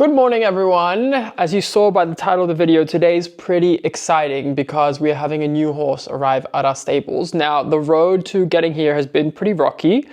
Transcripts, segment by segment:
Good morning, everyone. As you saw by the title of the video, today's pretty exciting because we are having a new horse arrive at our stables. Now, the road to getting here has been pretty rocky.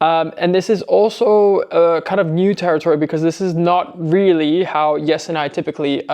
And this is also kind of new territory because this is not really how Yes and I typically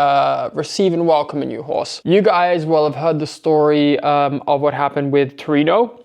receive and welcome a new horse. You guys will have heard the story of what happened with Torino.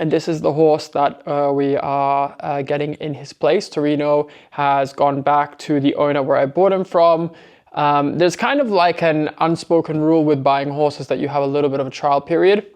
And this is the horse that we are getting in his place. Torino has gone back to the owner where I bought him from. There's kind of like an unspoken rule with buying horses that you have a little bit of a trial period.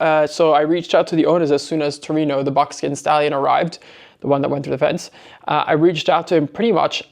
So I reached out to the owners as soon as Torino, the buckskin stallion, arrived, the one that went through the fence. I reached out to him pretty much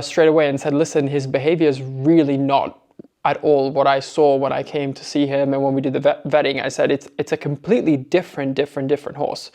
straight away and said, listen, his behavior is really not at all what I saw when I came to see him and when we did the vetting. I said it's a completely different horse.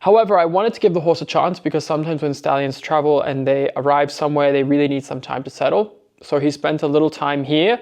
However, I wanted to give the horse a chance because sometimes when stallions travel and they arrive somewhere, they really need some time to settle. So he spent a little time here.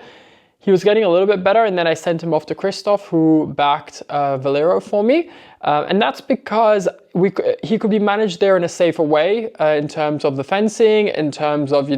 He was getting a little bit better, and then I sent him off to Christoph, who backed Valero for me. And that's because he could be managed there in a safer way in terms of the fencing, in terms of,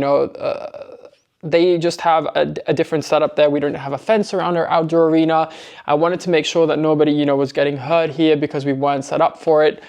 they just have a different setup there. We don't have a fence around our outdoor arena. I wanted to make sure that nobody, was getting hurt here because we weren't set up for it.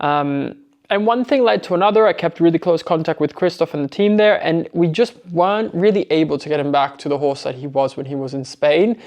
And one thing led to another. I kept really close contact with Christoph and the team there, and we just weren't really able to get him back to the horse that he was when he was in Spain.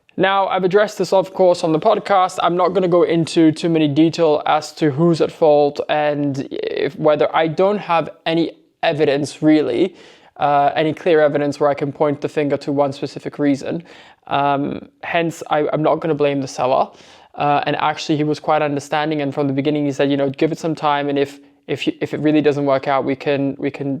Now, I've addressed this, of course, on the podcast. I'm not going to go into too many detail as to who's at fault and whether I don't have any evidence really. Any clear evidence where I can point the finger to one specific reason. Hence, I'm not going to blame the seller. And actually, he was quite understanding. And from the beginning, he said, give it some time. And if it really doesn't work out, we can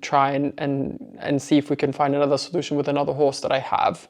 try and see if we can find another solution with another horse that I have.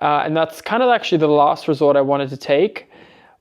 And that's kind of actually the last resort I wanted to take.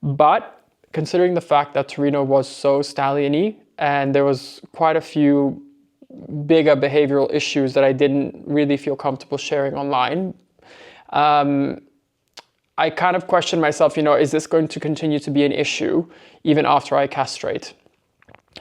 But considering the fact that Torino was so stallion-y and there was quite a few bigger behavioral issues that I didn't really feel comfortable sharing online. I kind of questioned myself, is this going to continue to be an issue even after I castrate?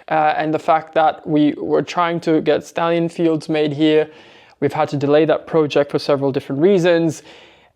And the fact that we were trying to get stallion fields made here, we've had to delay that project for several different reasons.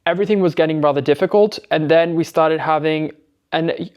Everything was getting rather difficult. And then we started having an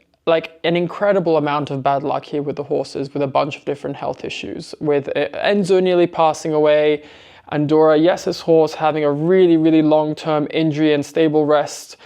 incredible amount of bad luck here with the horses, with a bunch of different health issues, with Enzo nearly passing away, Andorra, Yes's horse, having a really, really long-term injury and stable rest,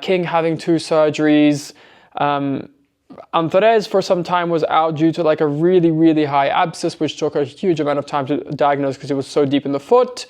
King having 2 surgeries, 𝒋𝒐𝒏𝒆𝒚 for some time was out due to a really, really high abscess, which took a huge amount of time to diagnose because it was so deep in the foot.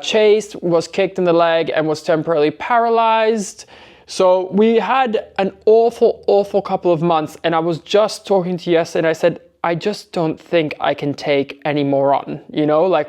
Chase was kicked in the leg and was temporarily paralyzed. So we had an awful couple of months, and I was just talking to Yes and I said, I just don't think I can take any more on.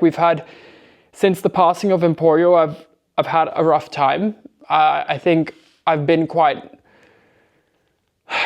We've had, since the passing of Emporio, I've had a rough time. I think I've been quite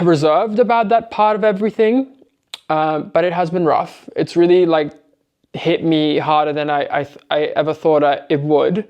reserved about that part of everything, but it has been rough. It's really hit me harder than I ever thought it would.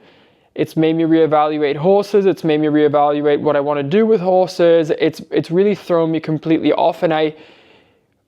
It's made me reevaluate horses. It's made me reevaluate what I want to do with horses. It's really thrown me completely off, and I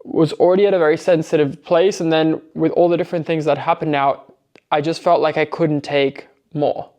was already at a very sensitive place. And then with all the different things that happened now, I just felt like I couldn't take more.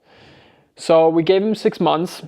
So we gave him 6 months.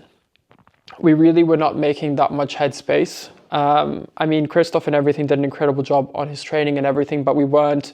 We really were not making that much headspace. Christoph and everything did an incredible job on his training and everything, but we weren't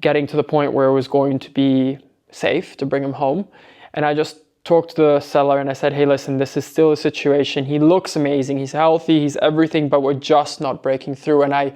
getting to the point where it was going to be safe to bring him home. And I just talked to the seller and I said, hey, listen, this is still a situation. He looks amazing. He's healthy. He's everything, but we're just not breaking through. And I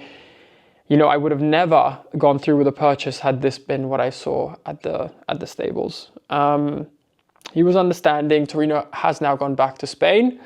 would have never gone through with a purchase had this been what I saw at the stables. He was understanding. Torino has now gone back to Spain.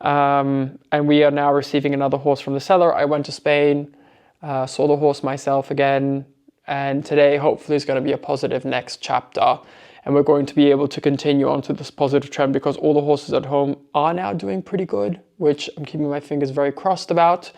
And we are now receiving another horse from the seller. I went to Spain, saw the horse myself again. And today, hopefully, is going to be a positive next chapter. And we're going to be able to continue on to this positive trend because all the horses at home are now doing pretty good, which I'm keeping my fingers very crossed about.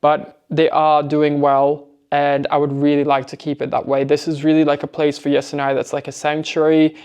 But they are doing well, and I would really like to keep it that way. This is really a place for Yes and I that's like a sanctuary.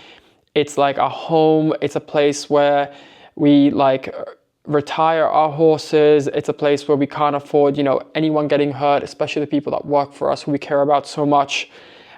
It's like a home. It's a place where we retire our horses. It's a place where we can't afford, anyone getting hurt, especially the people that work for us who we care about so much.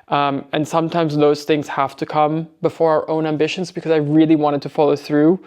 And sometimes those things have to come before our own ambitions, because I really wanted to follow through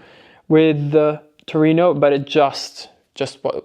with the Torino, but it just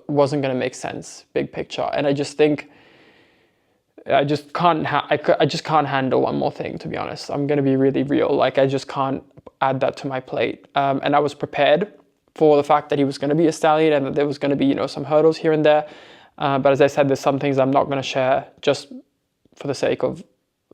wasn't going to make sense, big picture. And I just think I just can't handle one more thing, to be honest. I'm going to be really real. Like, I just can't add that to my plate. And I was prepared for the fact that he was going to be a stallion and that there was going to be, you know, some hurdles here and there. But as I said, there's some things I'm not going to share just for the sake of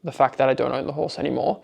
the fact that I don't own the horse anymore.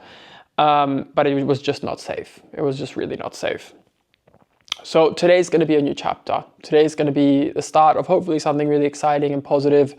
But it was just not safe. It was just really not safe. So today's going to be a new chapter. Today's going to be the start of hopefully something really exciting and positive.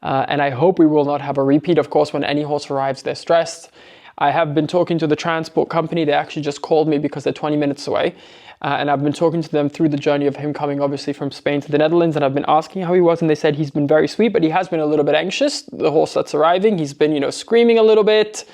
And I hope we will not have a repeat. Of course, when any horse arrives, they're stressed. I have been talking to the transport company. They actually just called me because they're 20 minutes away. And I've been talking to them through the journey of him coming obviously from Spain to the Netherlands. And I've been asking how he was. And they said he's been very sweet, but he has been a little bit anxious. The horse that's arriving, he's been, you know, screaming a little bit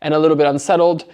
and a little bit unsettled.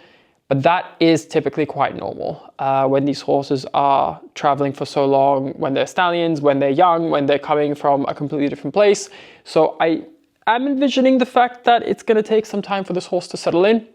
But that is typically quite normal when these horses are traveling for so long, when they're stallions, when they're young, when they're coming from a completely different place. So I am envisioning the fact that it's going to take some time for this horse to settle in.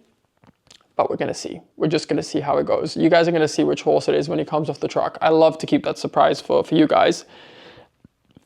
But we're going to see. We're just going to see how it goes. You guys are going to see which horse it is when he comes off the truck. I love to keep that surprise for you guys.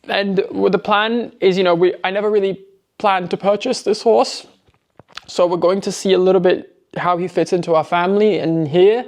And with the plan is, you know, I never really planned to purchase this horse. So we're going to see a little bit how he fits into our family and here.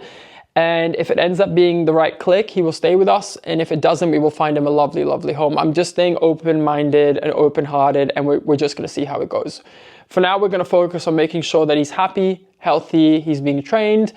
And if it ends up being the right click, he will stay with us. And if it doesn't, we will find him a lovely, lovely home. I'm just staying open-minded and open-hearted, and we're just going to see how it goes. For now, we're going to focus on making sure that he's happy, healthy, he's being trained,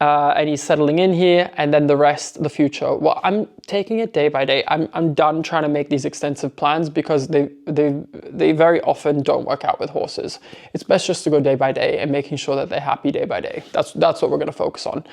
and he's settling in here, and then the rest, the future. Well, I'm taking it day by day. I'm done trying to make these extensive plans because they very often don't work out with horses. It's best just to go day by day and making sure that they're happy day by day. That's what we're going to focus on.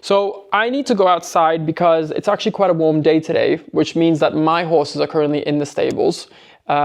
So I need to go outside because it's actually quite a warm day today, which means that my horses are currently in the stables.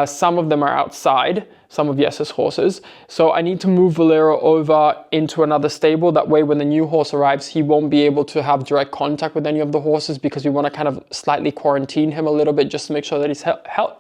Some of them are outside, some of Jesse's horses. So I need to move Valero over into another stable. That way, when the new horse arrives, he won't be able to have direct contact with any of the horses because we want to kind of slightly quarantine him a little bit just to make sure that he's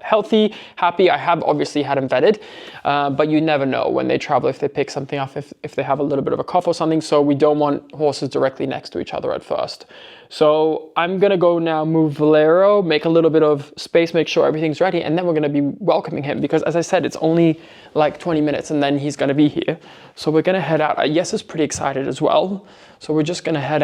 healthy, happy. I have obviously had him vetted, but you never know when they travel, if they pick something up, if they have a little bit of a cough or something. So we don't want horses directly next to each other at first. So I'm going to go now move Valero, make a little bit of space, make sure everything's ready, and then we're going to be welcoming him because, as I said, it's only like 20 minutes and then he's going to be here. So we're going to head out. Yes is pretty excited as well. So we're just going to head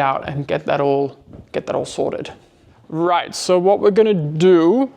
out and get that all sorted. Right, so what we're going to do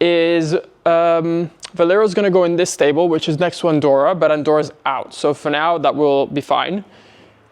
is Valero's going to go in this stable, which is next to Andorra, but Andorra's out. So for now, that will be fine.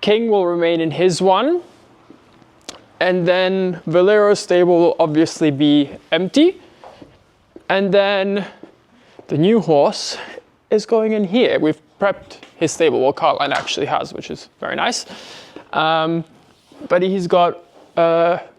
King will remain in his one. And then Valero's stable will obviously be empty. And then the new horse is going in here. We've prepped his stable, well, Caroline actually has, which is very nice. But he's got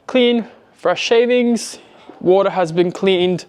clean, fresh shavings. Water has been cleaned.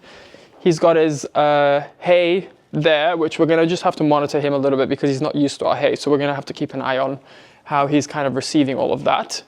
He's got his hay there, which we're gonna just have to monitor him a little bit because he's not used to our hay. So we're gonna have to keep an eye on how he's kind of receiving all of that.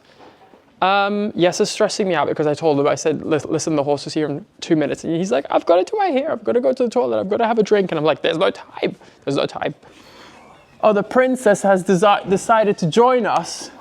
Yes, it's stressing me out because I told him, I said, listen, the horse is here in 2 minutes. And he's like, I've got to do my hair. I've got to go to the toilet. I've got to have a drink. And I'm like, there's no time. There's no time. Oh, the princess has decided to join us.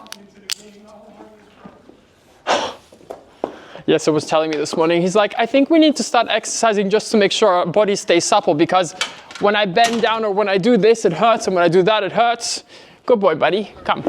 Yes, it was telling me this morning. He's like, I think we need to start exercising just to make sure our bodies stay supple because when I bend down or when I do this, it hurts. And when I do that, it hurts. Good boy, buddy. Come.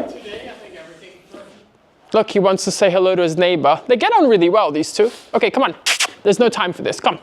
Look, he wants to say hello to his neighbor. They get on really well, these two. Okay, come on. There's no time for this. Come.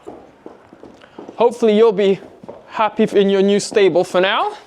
Hopefully you'll be happy in your new stable for now.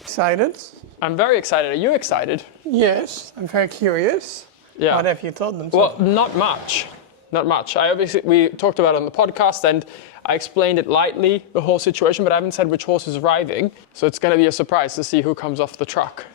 Excited? I'm very excited. Are you excited? Yes, I'm very curious. Yeah. What have you told them? Well, not much. Not much. We talked about it on the podcast and I explained it lightly, the whole situation, but I haven't said which horse is arriving. So it's going to be a surprise to see who comes off the truck.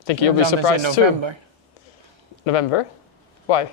Think you'll be surprised too? November. November? Why?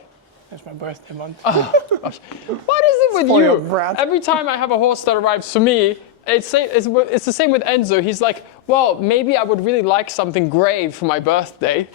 That's my birthday month. Oh, gosh. What is it with you? Brat. Every time I have a horse that arrives for me, it's the same with Enzo. He's like, well, maybe I would really like something gray for my birthday.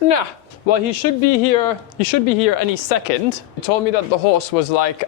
Nah. Well, he should be here. He should be here any second. He told me that the horse was like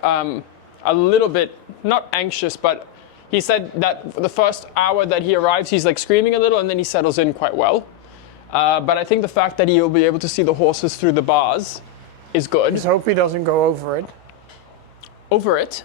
a little bit, not anxious, but he said that the first hour that he arrives, he's like screaming a little and then he settles in quite well. But I think the fact that he'll be able to see the horses through the bars is good. Just hope he doesn't go over it. Over it?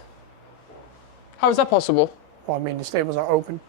How is that possible? Well, I mean, the stables are open.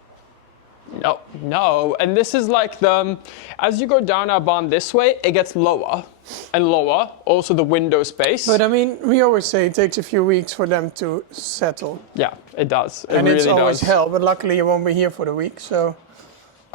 No, no. And this is like as you go down our barn this way, it gets lower and lower. Also the window space. But I mean, we always say it takes a few weeks for them to settle. Yeah, it does. It and really it's always does. hell, but luckily you won't be here for the week, so.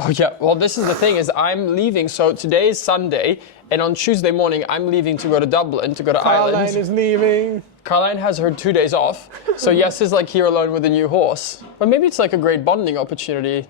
Oh yeah, well this is the thing is I'm leaving, so today is Sunday, and on Tuesday morning I'm leaving to go to Dublin, to go to Ireland. Caroline is leaving. Caroline has her 2 days off, so Yes is like here alone with a new horse. But maybe it's like a great bonding opportunity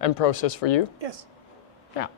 and process for you. Yes. Yeah.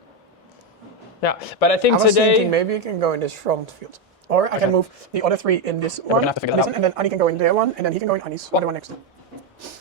Yeah, but I think I was today... thinking maybe you can go in this front field. Or I can move the other 3 in this one, gonna have to figure that out. and then Annie can go in their one, and then he can go in Annie's other one next to.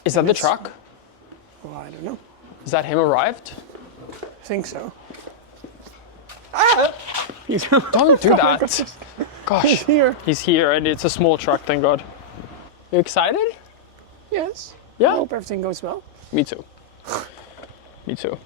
Is that the truck? Well, I don't know. Is that him arrived? I think so. Ah! Don't do that. Gosh. He's here. He's here, and it's a small truck, thank God. You excited? Yes. Yeah? I hope everything goes well. Me too. Me too.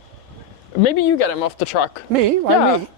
Maybe you get him off the truck. Me? Why Yeah. me?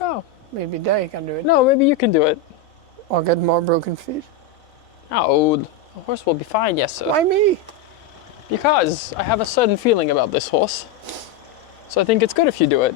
Oh. Maybe they can do it. No, maybe you can do it. Or get more broken feet. Oh, the horse will be fine, yes, sir. Why me? Because I have a certain feeling about this horse. So I think it's good if you do it.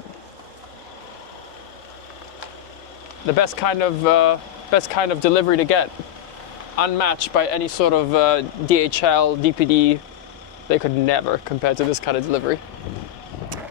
The best kind of delivery to get. Unmatched by any sort of DHL, DPD. They could never compare to this kind of delivery.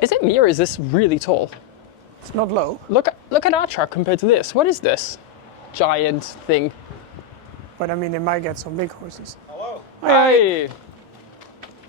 Is it me or is this really tall? It's not low. Look at our truck compared to this. What is this giant thing? But I mean, they might get some big horses. Hallo. Hi.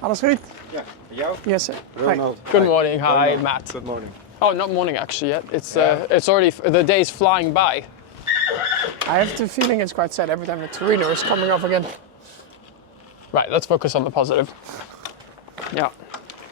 Alles goed? Ja, jou? Yes, sir. Hi. Ronald. Good morning. Hi, Matt. Good morning. Oh, not morning actually yet. It's already the day's flying by. I have the feeling it's quite sad every time the Torino is coming off again. Right, let's focus on the positive. Yeah.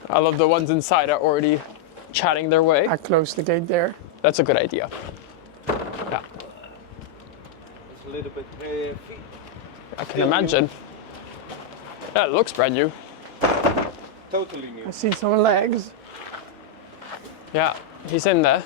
I love the ones inside are already chatting their way. I closed the gate there. That's a good idea. Yeah, It's a little bit heavy. I can imagine. Yeah, it looks brand new. Totally new. I see some legs. Yeah, he's in there.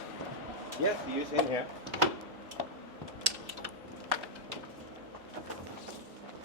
Yes, he is in here.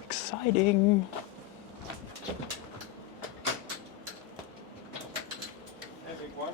Exciting. A big one.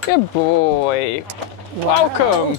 Good boy. Welcome.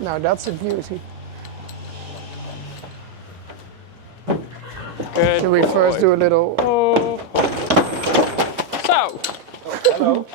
Now that's a beauty. Good Should we first do a little... Oh. So, Oh, hello.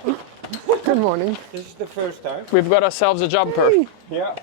Good morning. This is the first time. we've got ourselves a jumper. Yeah.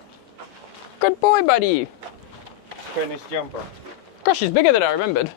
Good boy, buddy. Spanish jumper. Gosh, he's bigger than I remembered.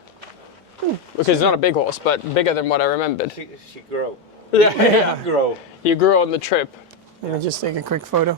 Because he's not a big horse, but bigger than what I remembered. She grow. Yeah. Grow. You grew on the trip. Let me just take a quick photo.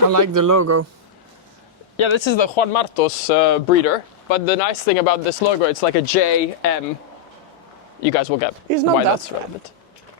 I like the logo. Yeah, this is the Juan Martos breeder. But the nice thing about this logo, it's like a JM. You guys will get He's not why that that's relevant.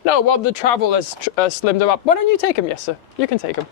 No, well, the travel has slimmed him up. Why don't you take him, yes, sir? You can take him.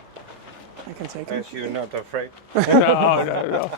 I can take it. As you're not afraid. No.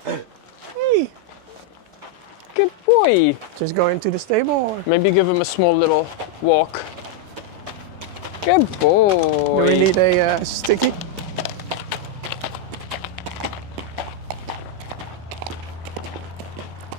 Hey, Good boy. just go into the stable or Maybe give him a small little walk. Good boy. do we need a sticky?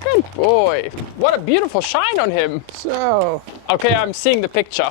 Good boy. What a beautiful shine on him. So, Okay, I'm seeing the picture.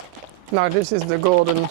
now this is the golden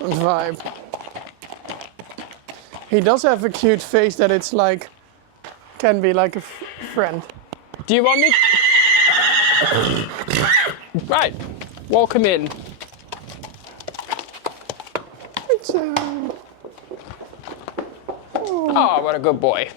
vibe. He does have a cute face that it's like, can be like a friend. Do you want me? Right. Welcome in. It's Oh, what a good boy.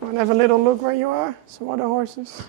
want to have a little look where you are? Some other horses.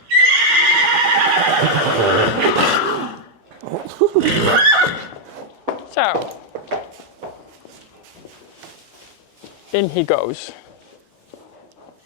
So, in he goes.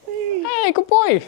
Hey, good boy.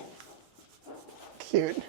Cute.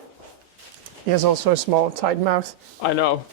He has also a small, tight mouth. I know.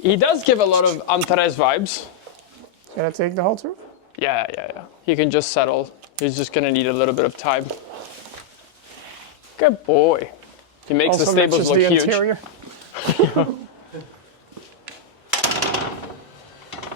He does give a lot of Antares vibes. Can I take the halter? Yeah. He can just settle. He's just gonna need a little bit of time. Good boy. He makes Also the stables look the huge. interior.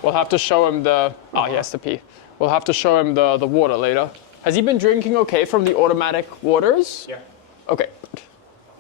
We'll have to show him the... Oh, he has to pee. We'll have to show him the water later. Has he been drinking okay from the automatic waters? Yeah. Okay.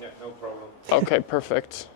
Yeah, no problem. Okay, perfect.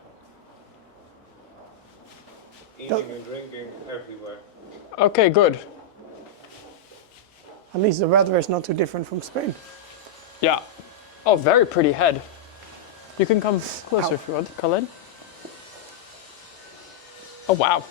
Eating and drinking everywhere. Okay, good. At least the weather is not too different from Spain. Yeah. Oh, very pretty head. You can come closer if you want, Colin. Oh, wow.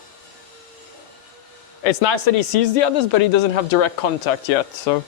It's nice that he sees the others, but he doesn't have direct contact yet, so...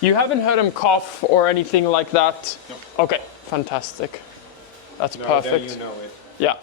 You haven't heard him cough or anything like that? No. Okay, fantastic. That's No, perfect. then you know it. Yeah,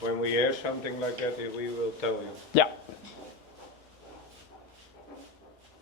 When we hear something like that, we will tell you. yeah.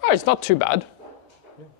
Oh, it's not too bad.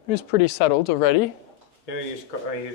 He's pretty settled already. Yeah, he's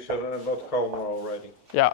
a lot calmer already. Yeah.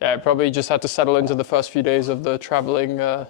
Yeah, I probably just had to settle into the first few days of the traveling. Yeah,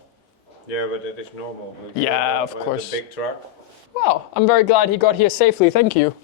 but that is normal. Yeah, of course. The big truck. Well, I'm very glad he got here safely. Thank you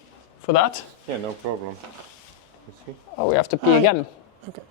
for that. Yeah, no problem. You see? Oh, we have to pee again.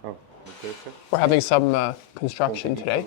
Oh, okay, sir. We're having some construction today.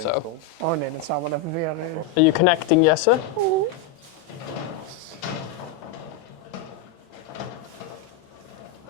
So. Oh nee, dat zou wel even weer... Are you connecting, Jesse?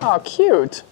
Oh, cute.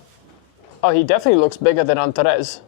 Oh, he definitely looks bigger than Antares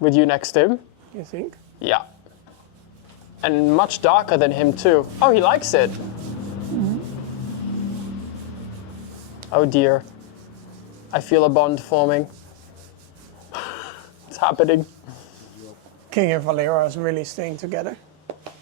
with you next to him. You think? Yeah. And much darker than him too. Oh, he likes it. Oh dear. I feel a bond forming. It's happening. King and Valera is really staying together.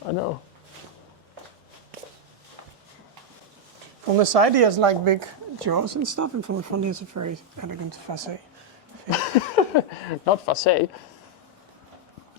I know. From the side he has like big jaws and stuff, and from the front he has a very elegant facet. Not facet.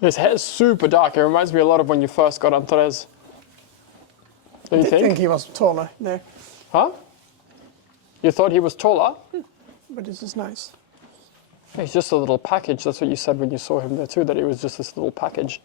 His hair's super dark. It reminds me a lot of when you first got Antares. Do you I think he was taller there, Huh? You thought he was taller? but this is nice. He's just a little package. That's what you said when you saw him there too, that he was just this little package.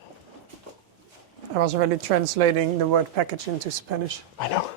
I was already translating the word package into Spanish. I know.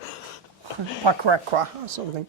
Pacuacua or something.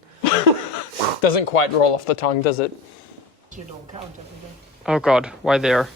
Doesn't quite roll off the tongue, does it? You don't count everything. Oh God, why there?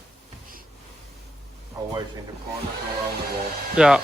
Always in the corner around the wall. Yeah.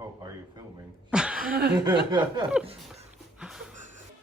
Oh, are you filming?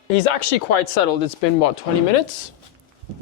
He's actually quite settled. It's been, what, 20 minutes?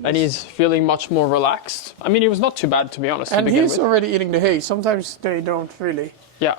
And he's feeling much more relaxed. I mean, he was not too bad, to be honest, to And begin he's with. already eating the hay. Sometimes they don't really. Yeah.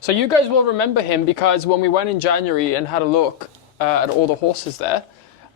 So you guys will remember him because when we went in January and had a look at all the horses there,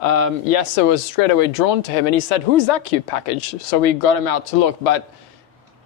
Jesse was straight away drawn to him and he said, "Who's that cute package?" So we got him out to look. But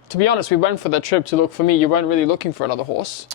to be honest, we went for the trip to look for me. You weren't really looking for another horse.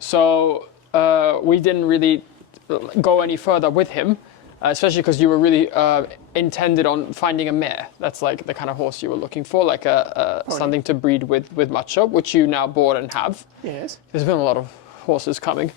So we didn't really go any further with him. Especially because you were really intended on finding a mare. That's like the kind of horse you were looking for, like something to breed with Macho, which you now bought and have. Yes. There's been a lot of horses coming.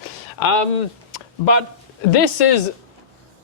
But this is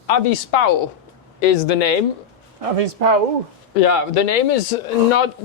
𝒂𝒏𝒆𝒚 is the name. 𝒂𝒏𝒆𝒚. Yeah, the name is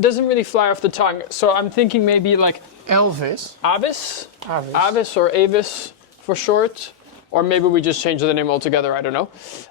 doesn't really fly off the tongue. So I'm thinking maybe like Elvis. Avis? Avis. Avis or Avis for short. Or maybe we just change the name altogether, I don't know.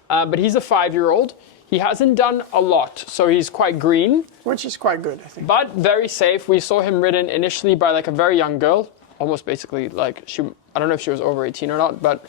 But he's a 5-year-old. He hasn't done a lot, so he's quite green. Which is quite good, I think. But very safe. We saw him ridden initially by like a very young girl. Almost basically like, I don't know if she was over 18 or not, but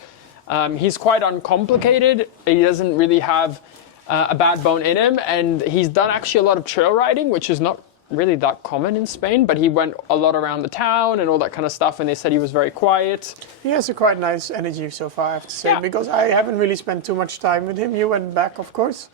he's quite uncomplicated. He doesn't really have a bad bone in him. And he's done actually a lot of trail riding, which is not really that common in Spain, but he went a lot around the town and all that kind of stuff, and they said he was very quiet. He has a quite nice energy so far, I have to say, Yeah. because I haven't really spent too much time with him. You went back, of course.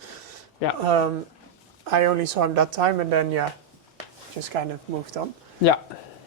Yeah. I only saw him that time, and then, yeah, just kind of moved on. Yeah.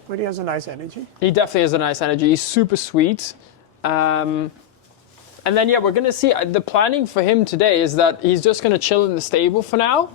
But he has a nice energy. He definitely has a nice energy. He's super sweet. And then, yeah, we're going to see. The planning for him today is that he's just going to chill in the stable for now.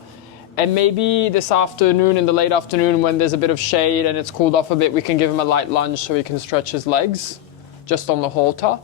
And maybe this afternoon, in the late afternoon, when there's a bit of shade and it's cooled off a bit, we can give him a light lunge so he can stretch his legs just on the halter.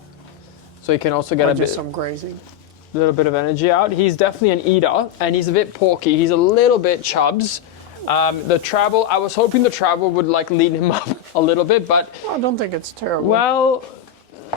so he can also get Or a just bit, some grazing. little bit of energy out. He's definitely an eater, and he's a bit porky. He's a little bit chubs. The travel, I was hoping the travel would like lean him up a little bit, but I don't think it's terrible. well,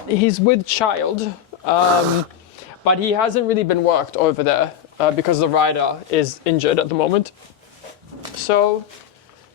he's with child, but he hasn't really been worked over there because the rider is injured at the moment. So,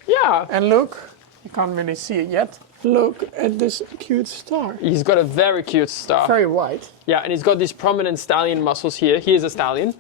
yeah. And look, you can't really see it yet. Look at this cute star. He's got a very cute star. Very white. Yeah, and he's got these prominent stallion muscles here. He is a stallion,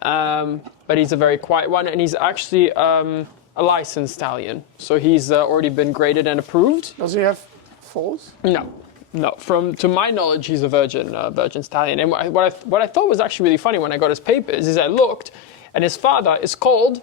but he's a very quiet one, and he's actually a licensed stallion. So he's already been graded and approved. Does he have foals? No. To my knowledge, he's a virgin stallion. And what I thought was actually really funny when I got his papers is I looked, and his father is called,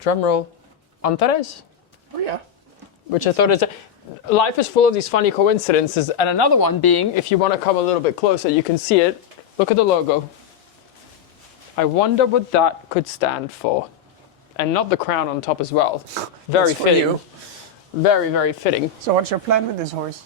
drumroll, Antares, Oh yeah. which I thought is. Life is full of these funny coincidences, and another one being, if you want to come a little bit closer, you can see it. Look at the logo. I wonder what that could stand for. And not the crown on top as well. Very That's for fitting. you. Very, very fitting. So what's your plan with this horse?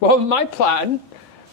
Well, my plan,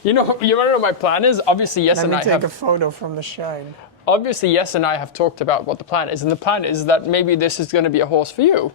you want to know what my plan is? Obviously, Let me take a have. photo from the shine. Obviously, Yes and I have talked about what the plan is, and the plan is that maybe this is going to be a horse for you.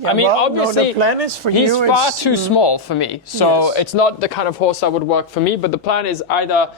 Yeah, I mean, well, obviously, no, the plan is for he's you. far too small for me, so Yes. it's not the kind of horse that would work for me. But the plan is either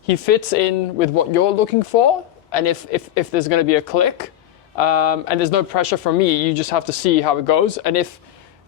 he fits in with what you're looking for, and if there's going to be a click, and there's no pressure from me, you just have to see how it goes. And if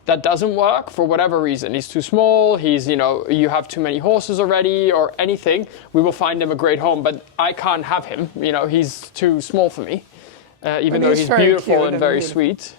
that doesn't work for whatever reason, he's too small, you have too many horses already, or anything, we will find him a great home. But I can't have him. He's too small for me, even though he's very beautiful cute and very beautiful. sweet.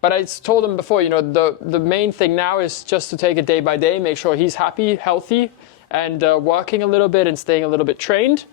But I told him before, the main thing now is just to take it day by day, make sure he's happy, healthy, and working a little bit and staying a little bit trained.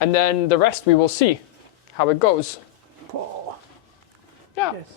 And then the rest we will see how it goes. Oh. Yeah. Yes.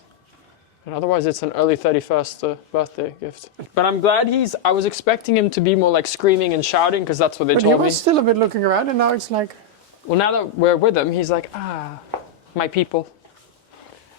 And otherwise it's an early 31st birthday gift. But I'm glad I was expecting him to be more like screaming and shouting, because that's what they But he told me. was still a bit looking around, and now it's like... Well, now that we're with him, he's like, my people.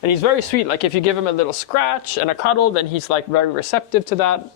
And he's very sweet. Like if you give him a little scratch and a cuddle, then he's like very receptive to that.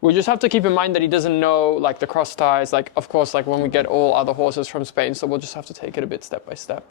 We just have to keep in mind that he doesn't know like the cross ties, like of course, like when we get all other horses from Spain. So we'll just have to take it a bit step by step.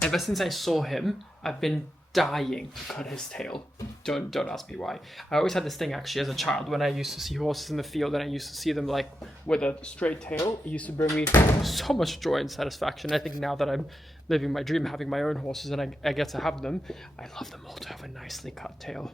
Ever since I saw him, I've been dying to cut his tail. Don't ask me why. I always had this thing actually as a child when I used to see horses in the field and I used to see them like with a straight tail. It used to bring me so much joy and satisfaction. I think now that I'm living my dream, having my own horses and I get to have them, I love them all to have a nicely cut tail.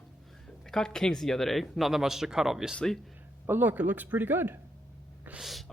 I cut King's the other day. Not that much to cut, obviously. But look, it looks pretty good.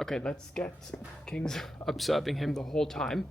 Okay, let's get King's observing him the whole time.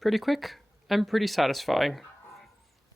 Pretty quick and pretty satisfying.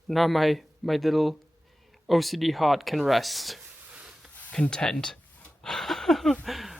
Now my little OCD heart can rest. Content.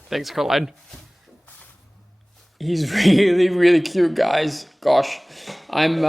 Thanks, Caroline. He's really, really cute, guys. Gosh, I'm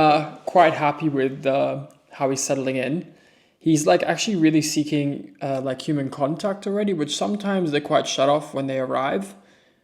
quite happy with how he's settling in. He's like actually really seeking like human contact already, which sometimes they're quite shut off when they arrive.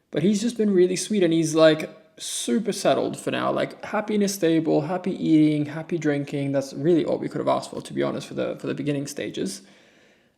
But he's just been really sweet, and he's like super settled for now, like happy in his stable, happy eating, happy drinking. That's really all we could have asked for, to be honest, for the beginning stages.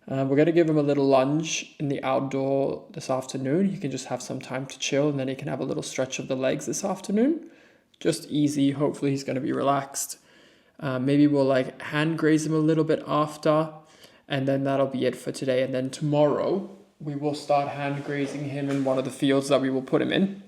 We're going to give him a little lunge in the outdoor this afternoon. He can just have some time to chill, and then he can have a little stretch of the legs this afternoon. Just easy. Hopefully he's going to be relaxed. Maybe we'll like hand graze him a little bit after, and then that'll be it for today. And then tomorrow we will start hand grazing him in one of the fields that we will put him in.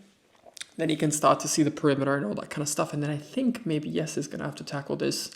Then he can start to see the perimeter and all that kind of stuff. And then I think maybe Yes is going to have to tackle this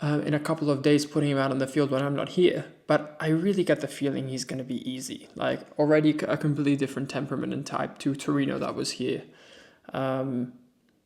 in a couple of days, putting him out in the field when I'm not here. But I really get the feeling he's going to be easy. Like already a completely different temperament and type to Torino that was here.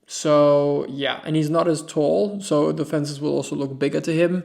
So yeah, and he's not as tall, so the fences will also look bigger to him.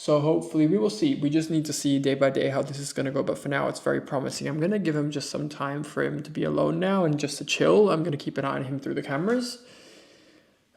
So hopefully we will see. We just need to see day by day how this is going to go. But for now, it's very promising. I'm going to give him just some time for him to be alone now and just to chill. I'm going to keep an eye on him through the cameras.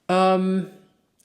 And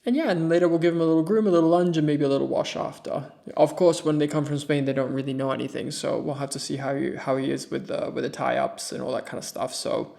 yeah, and later we'll give him a little groom, a little lunge, and maybe a little wash after. Of course, when they come from Spain, they don't really know anything. So we'll have to see how he is with the tie-ups and all that kind of stuff. So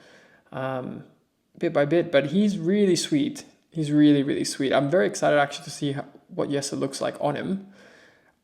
bit by bit, but he's really sweet. He's really, really sweet. I'm very excited actually to see what 𝒋𝒐𝒍𝒍𝒐 looks like on him.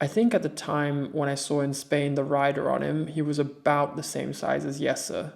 I think at the time when I saw in Spain the rider on him, he was about the same size as 𝒋𝒐𝒍𝒍𝒐.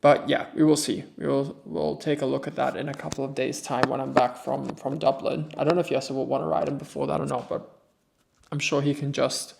But yeah, we will see. We'll take a look at that in a couple of days' time when I'm back from Dublin. I don't know if 𝒋𝒍𝒍𝒐 will want to ride him before that or not, but I'm sure he can just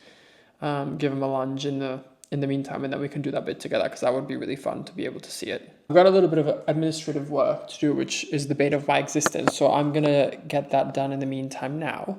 give him a lunge in the meantime, and then we can do that bit together, because that would be really fun to be able to see it. I've got a little bit of administrative work to do, which is the bane of my existence. So I'm going to get that done in the meantime now,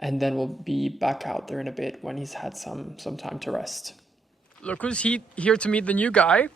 and then we'll be back out there in a bit when he's had some time to rest. Look who's here to meet the new guy.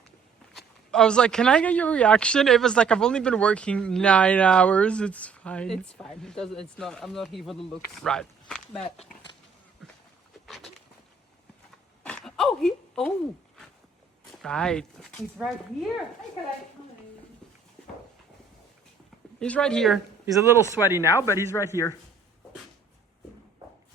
I was like, can I get your reaction? It was like, I've only been working 9 hours. It's fine. It's fine. It doesn't. It's not. I'm not here for the looks. Right. Matt. Oh, he. Oh. Right. He's right here. Hey, can I? He's right here. He's a little sweaty now, but he's right here.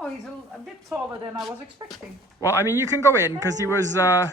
Oh, he's a bit taller than I was expecting. Well, I mean, you can go in because he was. Oh,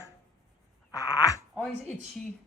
he's itchy.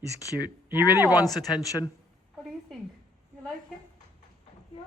He's cute. He really wants attention. What do you think? You like him? Yeah.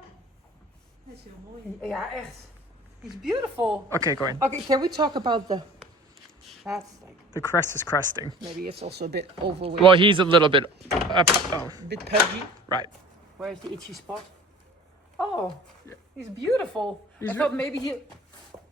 He's heel mooi. Ja, echt. He's beautiful. Okay, go in. Okay, can we talk about the? That's like. The crest is cresting. Maybe it's also a bit overweight. Well, he's a little bit up. Oh, A bit pudgy. right. Where's the itchy spot? Oh, he's beautiful. I thought maybe he.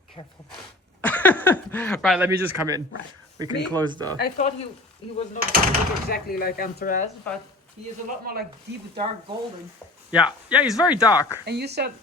Careful. Right, let me just come in. Right. We can close the. I thought he was not going to look exactly like _𝒂𝒏𝒆𝒚, but he is a lot more like deep dark golden. Yeah, he's very dark. And you said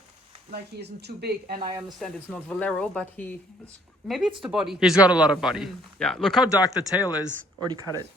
like he isn't too big, and I understand it's not Valero, but maybe it's the body. He's got a lot of body. Yeah, look how dark the tail is. Already cut it.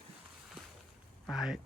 Right.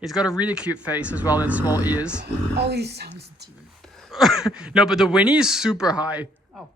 He's got a really cute face as well and small ears. Oh, he sounds deep. No, but the whinny is super high. Oh.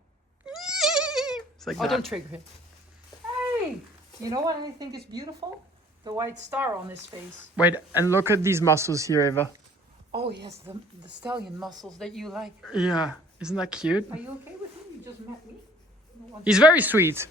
It's like Oh, that. don't trigger him. Hey, you know what I think is beautiful? The white star on his face. Wait, and look at these muscles here, Eva. Oh, yes, the stallion muscles that you like. Yeah, isn't that cute? Are you okay with him? You just met me. He's very sweet.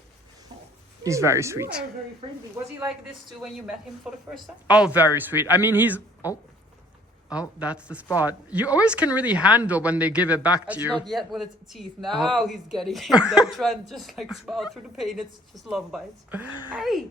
He's very You sweet. are very friendly. Was he like this too when you met him for the first time? Oh, very sweet. I mean, he's... Oh, that's the spot. You always can really handle when they give it back to It's you. not yet with its teeth. Now he's getting it. They're trying to just like smile through the pain. It's just love bites. Hey!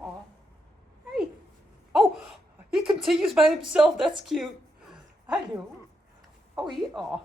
Aw. Hey! Oh! He continues by himself. That's cute. I know. Oh, aw.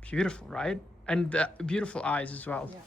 Beautiful, right? And beautiful eyes as well. Yeah.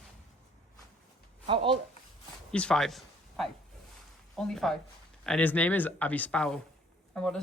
How old? He's 5. 5. Only 5. And his name is 𝒂𝒏𝒆𝒚. And what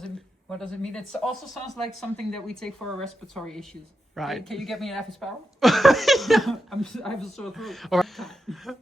does it mean? It also sounds like something that we take for our respiratory issues. Right. Can you get me an 𝒂𝒏𝒆𝒚? I have a sore throat. All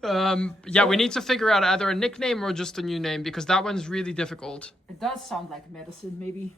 right. Yeah, we need to figure out either a nickname or just a new name, because that one's really difficult. It does sound like medicine, maybe.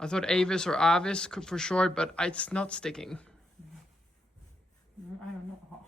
I thought Avis or Avis for short, but it's not sticking. I don't know. Oh.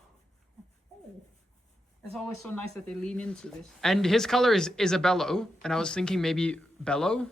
It's always so nice that they lean into this. And his color is Isabello, and I was thinking maybe Bello.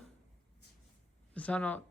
Is that not?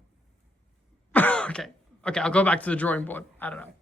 Okay, I'll go back to the drawing board. I don't know.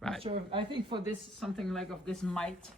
Right. Sure. I think for this, something like of this might.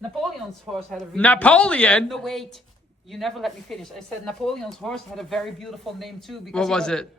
Napoleon's horse had a really Napoleon? No, wait. You never let me finish. I said Napoleon's horse had a very beautiful name too. Because What was it?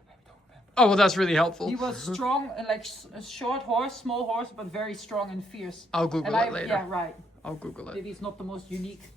Oh, well, that's really helpful. He was strong, like a short horse, small horse, but very strong and fierce. I'll Google it later. Yeah, right. I'll Google it. Maybe it's not the most unique.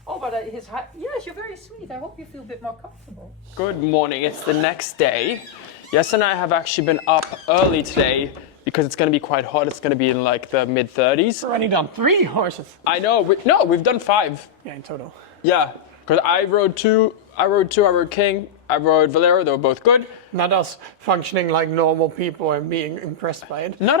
Oh, but his height. Yes, you're very sweet. I hope you feel a bit more comfortable. Good morning. It's the next day. Yes, and I have actually been up early today because it's going to be quite hot. It's going to be in like the mid-30s. Already done 3 horses. I know. We've done 5. Yeah, in total. Yeah, because I rode 2. I rode King. I rode Valero. They were both good. Not us functioning like normal people and being impressed by it. Not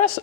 us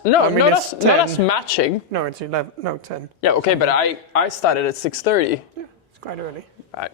matching. No, it's 11. No, 10. Yeah, okay, but I started at 6:30. Yeah, it's quite early. Right.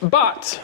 But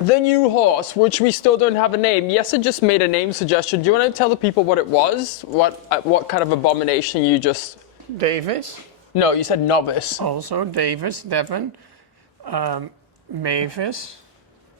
the new horse, which we still don't have a name. Jesse just made a name suggestion. Do you want to tell the people what it was? What kind of abomination you just... Davis. No, you said novice. Also Davis, Devon, Mavis,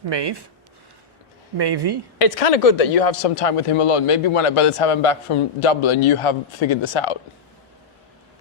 Mavie. It's kind of good that you have some time with him alone. Maybe by the time I'm back from Dublin, you have figured this out.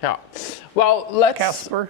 Yeah. Well, let's... Casper.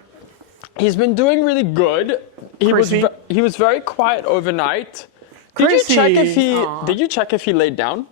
He's been doing really good. He was very quiet overnight. Did you check if he laid down?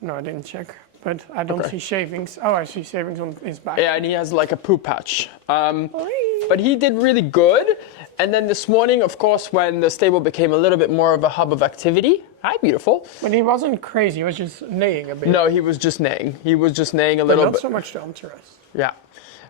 No, I didn't check, but I don't see shavings. Oh, I see shavings on his back. Yeah, and he has like a poop patch. But he did really good. And then this morning, of course, when the stable became a little bit more of a hub of activity. Hi, beautiful. But he wasn't crazy. He was just neighing a bit. No, he was just neighing. He was just neighing a little bit. Not so much the interest. Yeah.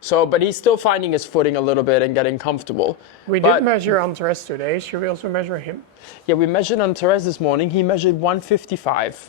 So, but he's still finding his footing a little bit and getting comfortable. We did measure Antares today. Should we also measure him? Yeah, we measured Antares this morning. He measured 155.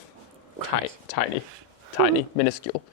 Tiny, minuscule.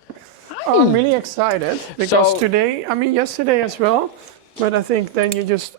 Oh, I'm really excited because today, I mean yesterday as well, but I think then you just,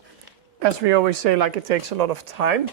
as we always say, like it takes a lot of time.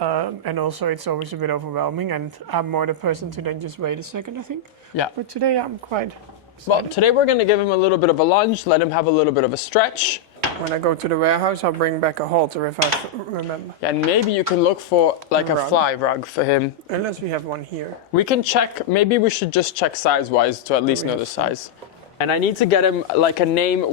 And also it's always a bit overwhelming and I'm more the person to then just wait a second, I think. Yeah. But today I'm quite excited. Well, today we're going to give him a little bit of a lunge, let him have a little bit of a stretch. When I go to the warehouse, I'll bring back a halter if I remember. Yeah, and maybe you can look for like a fly rug for him. Unless we have one here. We can check, maybe we should just check size-wise to at least know the size. And I need to get him like a name.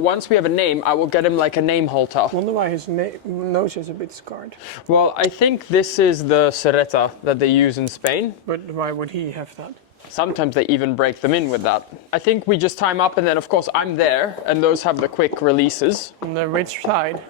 Once we have a name, I will get him like a name halter. I wonder why his nose is a bit scarred. Well, I think this is the serreta that they use in Spain. But why would he have that? Sometimes they even break them in with that. I think we just time up and then of course I'm there and those have the quick releases. On the which side?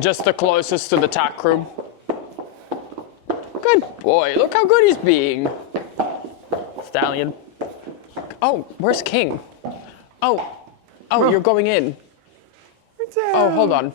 Just the closest to the tack room. Good boy, look how good he's being. Stallion. Oh, where's King? Oh, you're going in. Oh, hold on.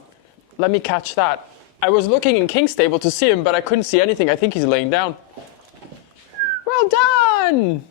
Let me catch that. I was looking in King's stable to see him, but I couldn't see anything. I think he's laying down. Well done!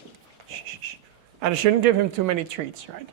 Shh. And I shouldn't give him too many treats, right?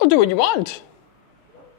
Well, do what you want.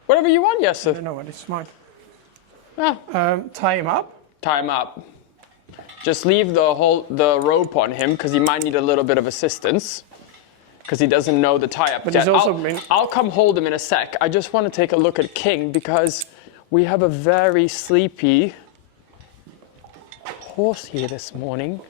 Whatever you want, Jesse. I don't know what is smart. Yeah. Tie him up. Tie him up. Just leave the rope on him because he might need a little bit of assistance because he doesn't know the tie-up yet. I'll come hold him in a sec. I just want to take a look at King because we have a very sleepy horse here this morning.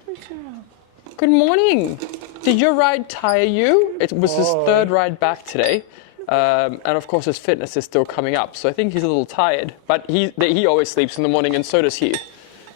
Good morning. Did your ride tire you? It was his third ride back today. And of course his fitness is still coming up. So I think he's a little tired, but he always sleeps in the morning and so does he.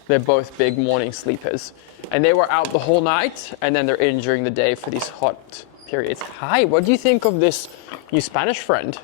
They're both big morning sleepers. And they were out the whole night and then they're in during the day for these hot periods. Hi, what do you think of this new Spanish friend?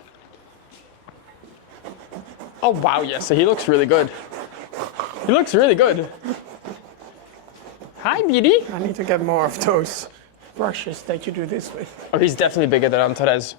Oh wow, yes, so he looks really good. He looks really good. Hi, beauty. I need to get more of those brushes that you do this with. Oh, he's definitely bigger than Antares.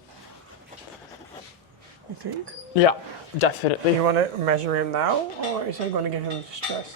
You think? Yeah, definitely. You want to measure him now, or is it going to give him stress?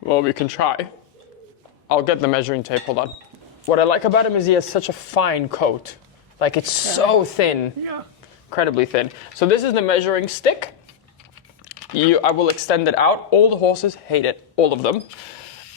Well, we can try. I'll get the measuring tape, hold on. What I like about him is he has such a fine coat. Like, it's so thin. Yeah. Incredibly thin. So this is the measuring stick. I will extend it out. All the horses hate it, all of them.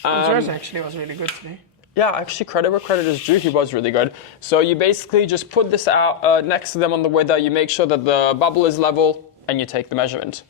Antares actually was really good today. Yeah, actually, credit where credit is due, he was really good. So you basically just put this out next to them on the wither, you make sure that the bubble is level, and you take the measurement.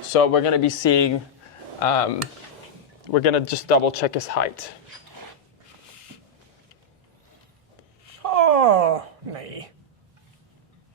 So we're going to be seeing, we're going to just double check his height. Oh, nee.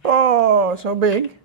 Oh, so big.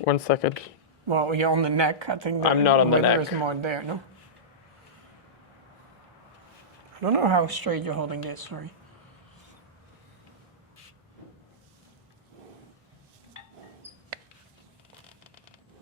1 second. Well, you're on the neck. I think I'm not on the neck. There is more there, no? I don't know how straight you're holding this, sorry.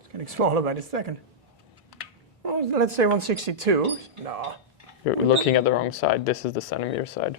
It's getting smaller by the second. Well, let's say 162. No. You're looking at the wrong side. This is the centimeter side.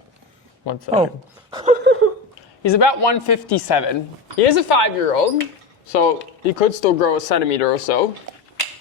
1 second. Oh. He's about 157. He is a 5-year-old, so he could still grow a centimeter or so.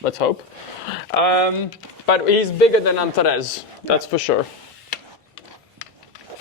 Let's hope. But he's bigger than Antares, that's for sure.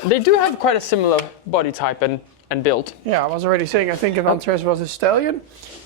They do have quite a similar body type and build. Yeah, I was already saying, I think if Antares was a stallion,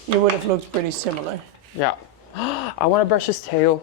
you would have looked pretty similar. Yeah. I want to brush his tail.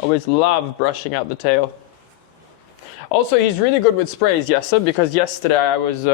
Always love brushing out the tail. Also, he's really good with sprays, 𝒋𝒐𝒏𝒆𝒚, because yesterday I was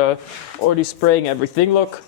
already spraying everything. Look.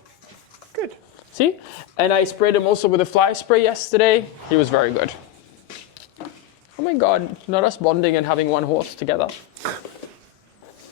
Good. See? And I sprayed him also with a fly spray yesterday. He was very good. Oh my God, not us bonding and having one horse together.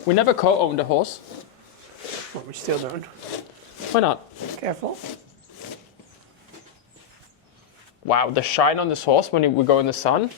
We never co-owned a horse. Well, we still don't. Why not? Careful. Wow, the shine on this horse when we go in the sun.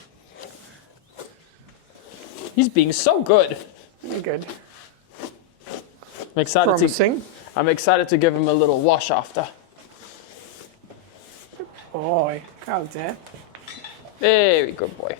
He's being so good. Very good. I'm excited to give him a little wash after. Boy, koud hè? Very good boy.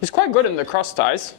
He's quite good in the cross ties.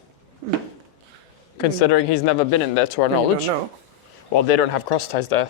Considering he's never been in there to our knowledge. I don't know. Well, they don't have cross ties there.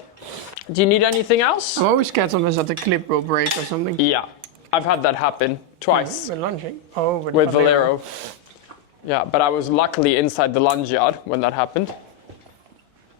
Do you need anything else? I'm always scared sometimes that the clip will break or something. Yeah, I've had that happen twice. With lunging? Oh, with Valero. Yeah, but I was luckily inside the lunge yard when that happened.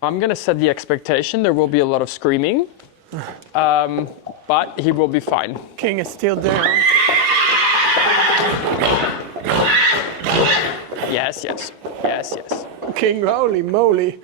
I'm gonna set the expectation there will be a lot of screaming, but he will be fine. King is still down. Yes, yes, yes, yes. King, holy moly.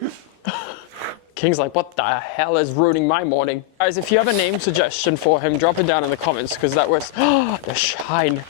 King's like, what the hell is ruining my morning? Guys, if you have a name suggestion for him, drop it down in the comments, because that was, the shine.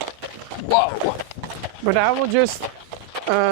Whoa. But I will just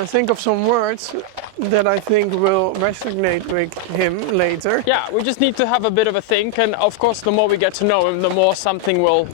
think of some words that I think will resonate with him later. Yeah, we just need to have a bit of a think, and of course, the more we get to know him, the more something will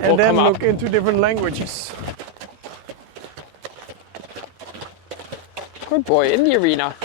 and then come look up. into different languages. Good boy, in the arena.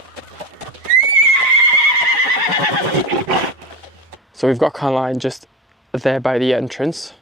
So we've got Caroline just there by the entrance.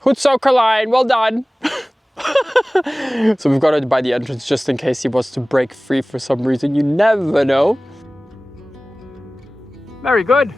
Goed zo, Caroline, well done. So we've got her by the entrance just in case he wants to break free for some reason. You never know. Very good.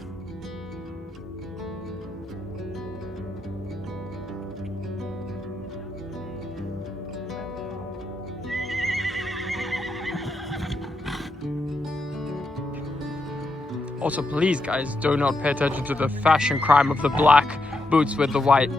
Also, please, guys, do not pay attention to the fashion crime of the black boots with the white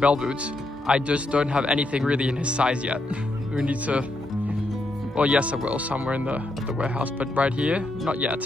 bell boots. I just don't have anything really in his size yet. We need to. Well, yes, I will somewhere in at the warehouse, but right here, not yet.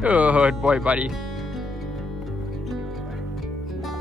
Good boy, buddy.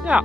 Yeah.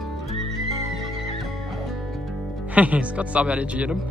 He's got some energy in him.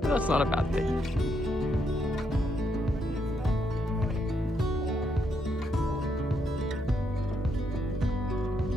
That's not a bad thing.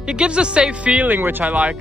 It gives a safe feeling, which I like.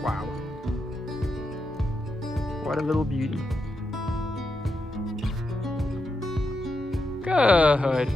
Wow. What a little beauty. Good.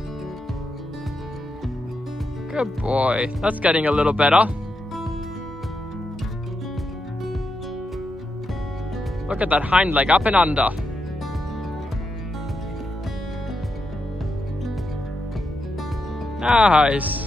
Good boy. That's getting a little better. Look at that hind leg up and under. Nice.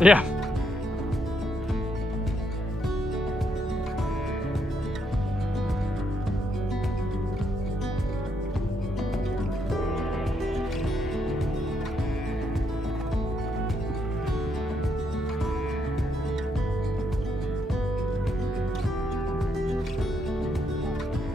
Yeah.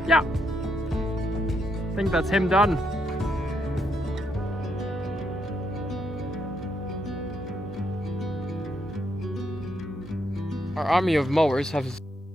Yeah. I think that's him done. Our army of mowers have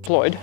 deployed,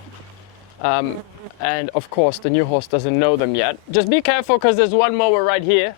and of course the new horse doesn't know them yet. Just be careful because there's one mower right here.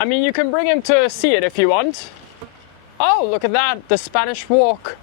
I mean, you can bring him to see it if you want. Oh, look at that, the Spanish walk.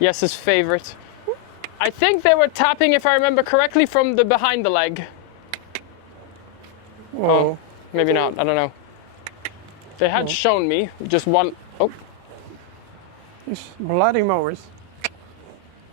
Yes, his favorite. I think they were tapping, if I remember correctly, from the behind the leg. Whoa. Oh, maybe not, I don't know. They had shown me just one. Oh. These bloody mowers.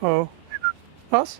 Oh. Us?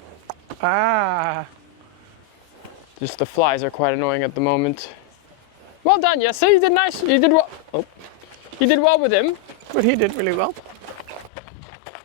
Ah. Just the flies are quite annoying at the moment. Well done, yes, you did nice. You did well. Oh. You did well with him. But he did really well.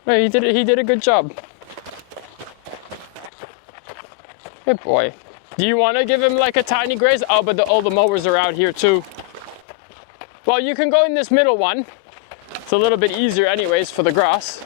No, he did a good job. Good boy. Do you want to give him like a tiny graze? Oh, but all the mowers are out here too. Well, you can go in this middle one. It's a little bit easier anyways for the grass.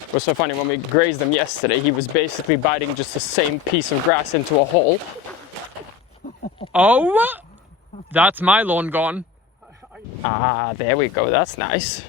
It was so funny when we grazed him yesterday, he was basically biting just the same piece of grass into a hole. Oh, that's my lawn gone. Ah, there we go, that's nice.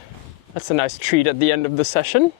That's a nice treat at the end of the session.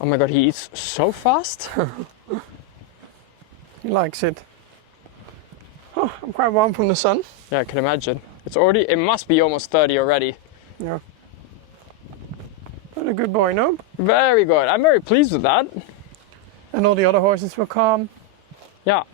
Oh my God, he eats so fast. He likes it. Oh, I'm quite warm from the sun. Yeah, I can imagine. It must be almost 30 already. Yeah. But a good boy, no? Very good. I'm very pleased with that. And all the other horses were calm. Yeah.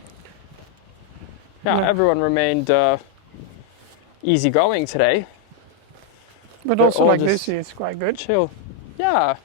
Yeah, everyone remained easygoing today. But They're also all like just this, it's quite good. Chill. Yeah.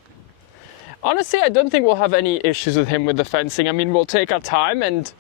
Honestly, I don't think we'll have any issues with him with the fencing. I mean, we'll take our time, and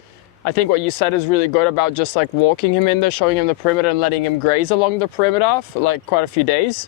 I think what you said is really good about just like walking him in there, showing him the perimeter and letting him graze along the perimeter for like quite a few days.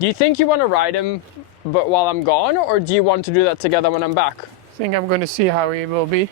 Do you think you want to ride him but while I'm gone, or do you want to do that together when I'm back? I think I'm going to see how he will be.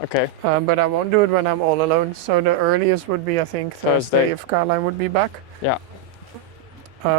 Okay. But I won't do it when I'm all alone. So the earliest would be, I think, Thursday if Caroline would be back. Yeah.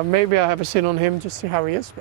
Maybe I'll have a sit on him, just see how he is.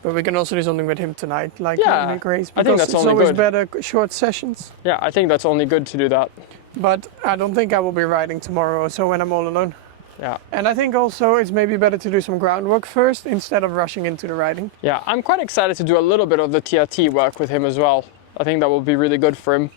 But we can also do something with him tonight, like graze. I think that's only it's always good. better short sessions. Yeah, I think that's only good to do that. But I don't think I will be riding tomorrow or so when I'm all alone. Yeah. And I think also it's maybe better to do some groundwork first instead of rushing into the riding. Yeah, I'm quite excited to do a little bit of the TRT work with him as well. I think that will be really good for him.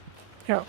Yeah.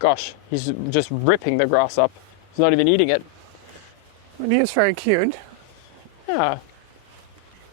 Gosh, he's just ripping the grass up. He's not even eating it. But he is very cute. Yeah.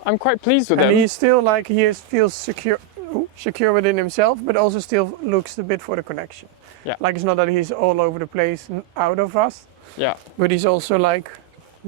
I'm quite pleased with him. And he's still like, feels secure within himself, but also still looks a bit for the connection. Yeah. Like it's not that he's all over the place and out of us. Yeah. But he's also like,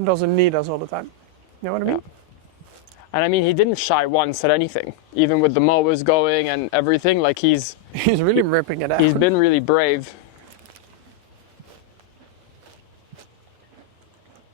doesn't need us all the time. You know what I mean? And I mean, he didn't shy once at anything, even with the mowers going and everything. Like he's really ripping it out. He's been really brave.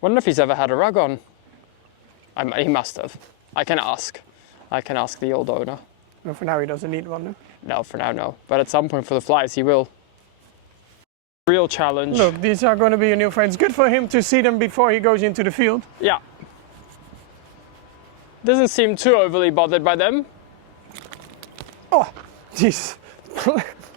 Wonder if he's ever had a rug on. He must have. I can ask. I can ask the old owner. No, for now he doesn't need one. No, for now, no. But at some point for the flies, he will. Real challenge. Look, these are going to be your new friends. Good for him to see them before he goes into the field. Yeah. Doesn't seem too overly bothered by them. Oh, jeez.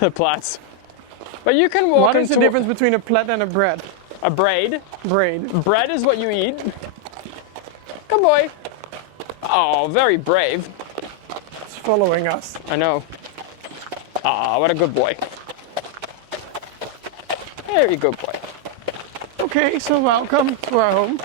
The plats. But you can walk What is the difference between a plat and a braid? A braid. Braid. Bread is what you eat. Good boy. Oh, very brave. It's following us. I know. Ah, what a good boy. Very good boy. Okay, so welcome to our home.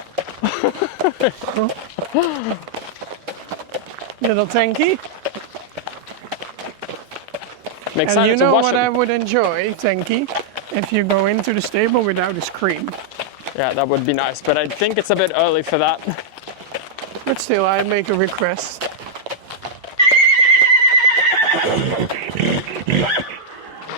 Little tanky. Makes And you sense to know wash what him. I would enjoy, tanky? If you go into the stable without his cream. Yeah, that would be nice, but I think it's a bit early for that. But still, I make a request.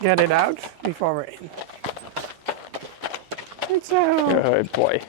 Get it out before we're in. It's out. Good boy.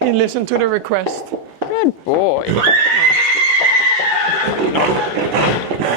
He listened to the request. Good boy.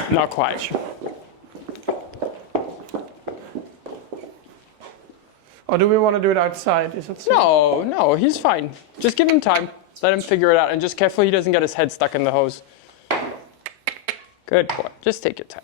Not quite. Or do we want to do it outside? Is that No, no, he's fine. Just give him time. Let him figure it out, and just careful he doesn't get his head stuck in the hose. Good boy. Just take your time.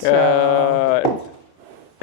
Good.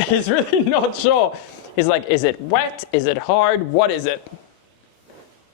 He's really not sure. He's like, is it wet? Is it hard? What is it?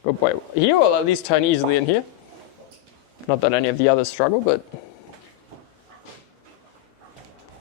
Good boy. He will at least turn easily in here. Not that any of the others struggle, but...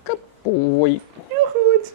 Good boy. Let's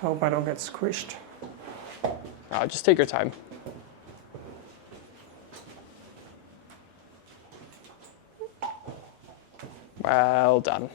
hope I don't get squished. Just take your time. Well done.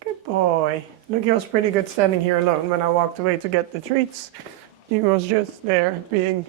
Good boy. Look, he was pretty good standing here alone. When I walked away to get the treats, he was just there being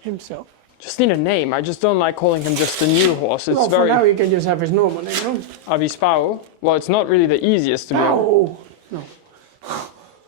himself. Just need a name. I just don't like calling him just the new horse. It's Well, very... for now you can just have his normal name, no? 𝒒🏡. Well, it's not really the easiest to be honest. Oh, no.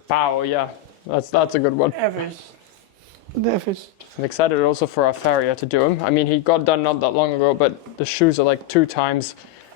𝒒🏡, yeah. That's a good one. Evis. I'm excited also for our farrier to do him. I mean, he got done not that long ago, but the shoes are like 2 times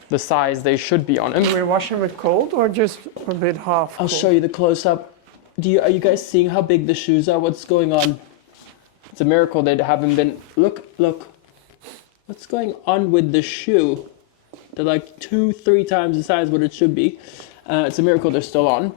the size they should be on him. Do we wash him with cold or just a bit half I'll cold? show you the close-up. Are you guys seeing how big the shoes are? What's going on? It's a miracle they haven't been... Look. What's going on with the shoe? They're like 2-3 times the size what it should be. It's a miracle they're still on.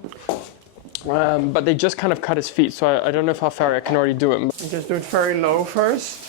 But they just kind of cut his feet, so I don't know if our farrier can already do it. You just do it very low first.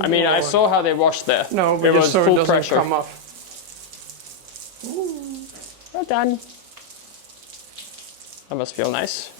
I mean, I saw how they washed there. No, but it just was so it full doesn't pressure. come off. Well done. That must feel nice.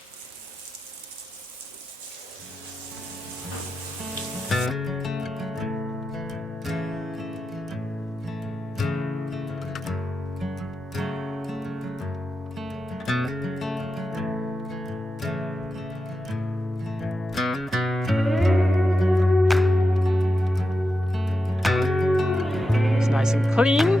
Nice and clean.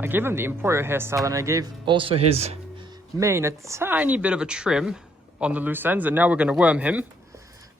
I gave him the Emporio hairstyle and I gave also his mane a tiny bit of a trim on the loose ends, and now we're going to worm him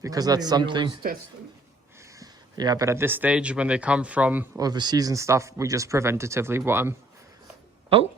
because that's something. Yeah, but at this stage when they come from overseas and stuff, we just preventatively worm. Oh,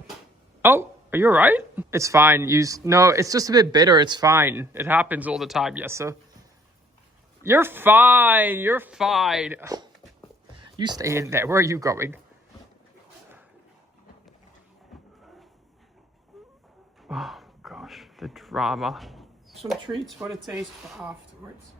are you all right? It's fine. No, it's just a bit bitter. It's fine. It happens all the time. Yes, sir. You're fine. You're fine. You stay in there. Where are you going? Oh gosh, the drama. Some treats for the taste for afterwards.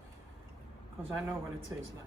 Because I know what it tastes like.